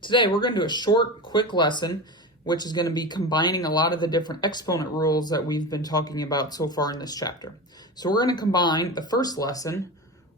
Today we're going to do a short, quick lesson which is going to be combining a lot of the different exponent rules that we've been talking about so far in this chapter. So we're going to combine the first lesson,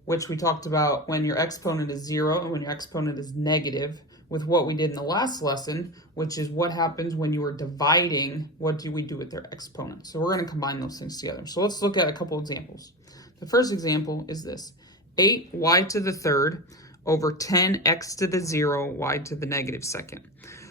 which we talked about when your exponent is 0 and when your exponent is negative, with what we did in the last lesson, which is what happens when you are dividing, what do we do with their exponent. So we're going to combine those things together. So let's look at a couple examples. The first example is this: 8y to the third over 10x to the 0, y to the negative second.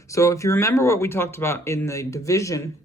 So if you remember what we talked about in the division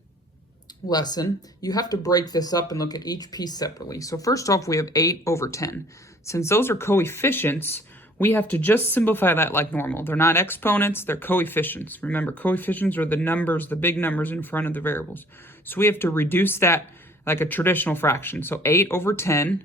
lesson, you have to break this up and look at each piece separately. So first off, we have 8 over 10. Since those are coefficients, we have to just simplify that like normal. They're not exponents, they're coefficients. Remember, coefficients are the numbers, the big numbers in front of the variables. So we have to reduce that like a traditional fraction. So 8 over 10,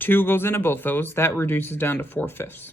2 goes into both those. That reduces down to 4/5.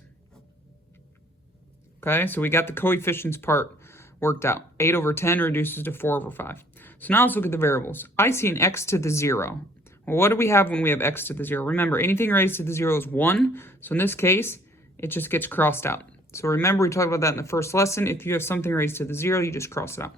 Okay, so we got the coefficients part worked out. 8 over 10 reduces to 4 over 5. So now let's look at the variables. I see an x to the 0. Well, what do we have when we have x to the 0? Remember, anything raised to the 0 is 1. So in this case, it just gets crossed out. So remember, we talked about that in the first lesson. If you have something raised to the 0, you just cross it out.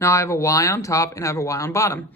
Now I have a y on top and I have a y on bottom.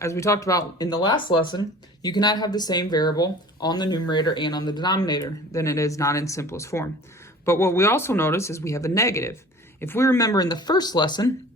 As we talked about in the last lesson, you cannot have the same variable on the numerator and on the denominator. Then it is not in simplest form. But what we also notice is we have a negative. If we remember in the first lesson,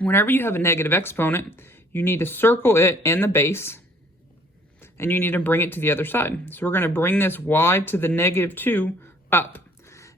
whenever you have a negative exponent, you need to circle it and the base, and you need to bring it to the other side. So we're going to bring this y to the negative 2 up.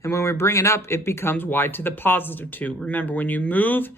And when we bring it up, it becomes y to the positive 2. Remember, when you move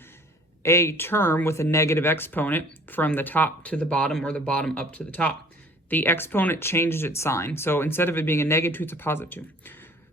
a term with a negative exponent from the top to the bottom or the bottom up to the top, the exponent changes its sign. So instead of it being a negative 2, it's a positive 2.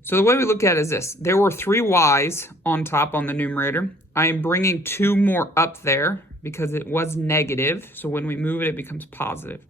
So the way we look at it is this: there were 3 y's on top on the numerator. I am bringing 2 more up there because it was negative. So when we move it, it becomes positive.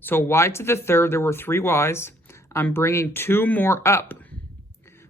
So y to the third, there were 3 y's. I'm bringing 2 more up.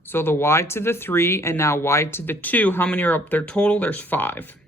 So the y to the 3 and now y to the 2, how many are up there total? There's 5.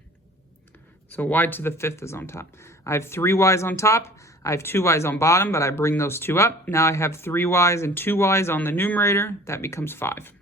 So y to the 5th is on top. I have 3 y's on top. I have 2 y's on bottom, but I bring those 2 up. Now I have 3 y's and 2 y's on the numerator. That becomes 5.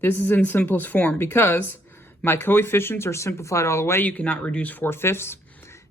This is in simplest form because my coefficients are simplified all the way. You cannot reduce 4/5.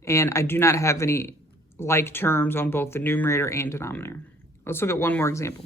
And I do not have any like terms on both the numerator and denominator. Let's look at one more example.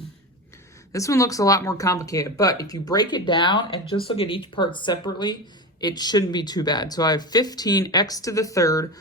This one looks a lot more complicated, but if you break it down and just look at each part separately, it shouldn't be too bad. So I have 15x to the third,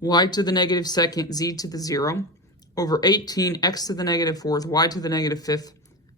y to the negative second, z to the 0, over 18, x to the negative fourth, y to the negative fifth,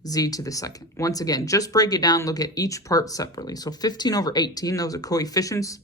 z to the second. Once again, just break it down, look at each part separately. So 15 over 18, those are coefficients.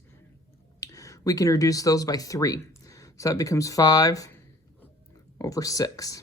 We can reduce those by 3. So that becomes 5 over 6.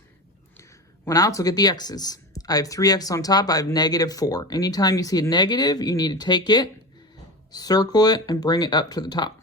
Well, now let's look at the x's. I have 3x on top, I have negative 4. Anytime you see a negative, you need to take it, circle it, and bring it up to the top.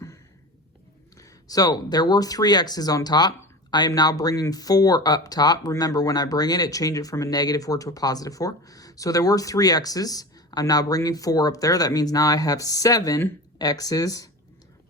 So there were 3 x's on top. I am now bringing 4 up top. Remember, when I bring it, it changes it from a negative 4 to a positive 4. So there were 3 x's. I'm now bringing 4 up there. That means now I have 7 x's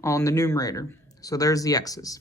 on the numerator. So there's the x's.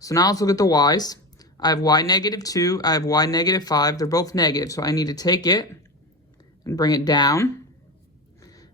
So now let's look at the y's. I have y negative 2. I have y negative 5. They're both negative, so I need to take it and bring it down.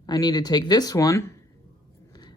I need to take this one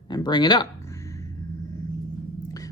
and bring it up,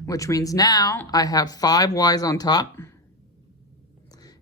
which means now I have 5 y's on top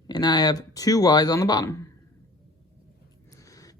and I have 2 y's on the bottom.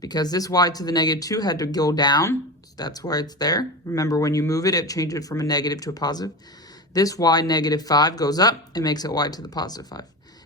Because this y to the negative 2 had to go down, so that's why it's there. Remember, when you move it, it changes it from a negative to a positive. This y negative 5 goes up and makes it y to the positive 5.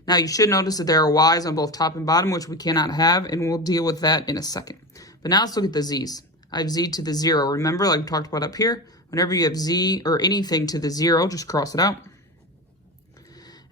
Now you should notice that there are y's on both top and bottom, which we cannot have, and we'll deal with that in a second. But now let's look at the z's. I have z to the 0. Remember, like we talked about up here, whenever you have z or anything to the 0, just cross it out.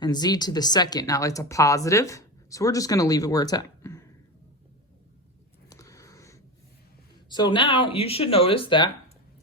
And z to the second. Now it's a positive, so we're just going to leave it where it's at. So now you should notice that,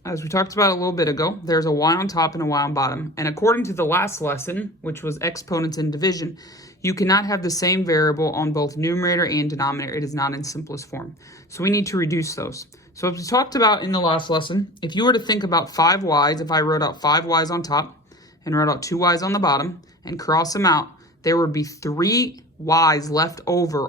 as we talked about a little bit ago, there's a y on top and a y on bottom. And according to the last lesson, which was exponents and division, you cannot have the same variable on both numerator and denominator. It is not in simplest form. So we need to reduce those. So as we talked about in the last lesson, if you were to think about 5 y's, if I wrote out 5 y's on top and wrote out 2 y's on the bottom and cross them out, there would be 3 y's left over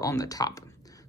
on the top.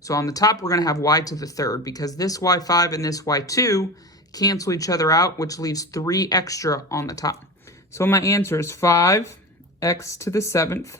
So on the top, we're going to have y to the third because this y5 and this y2 cancel each other out, which leaves 3 extra on the top. So my answer is 5x to the 7th,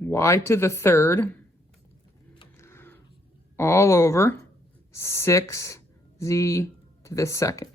y to the third, all over 6z to the second.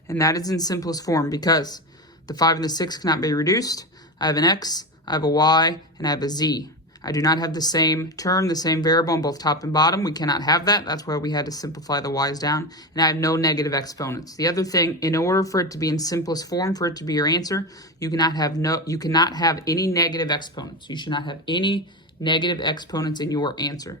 And that is in simplest form because the 5 and the 6 cannot be reduced. I have an x, I have a y, and I have a z. I do not have the same term, the same variable on both top and bottom. We cannot have that. That's why we had to simplify the y's down. And I have no negative exponents. The other thing, in order for it to be in simplest form, for it to be your answer, you cannot have any negative exponents. You should not have any negative exponents in your answer,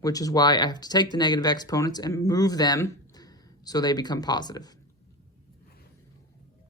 which is why I have to take the negative exponents and move them so they become positive.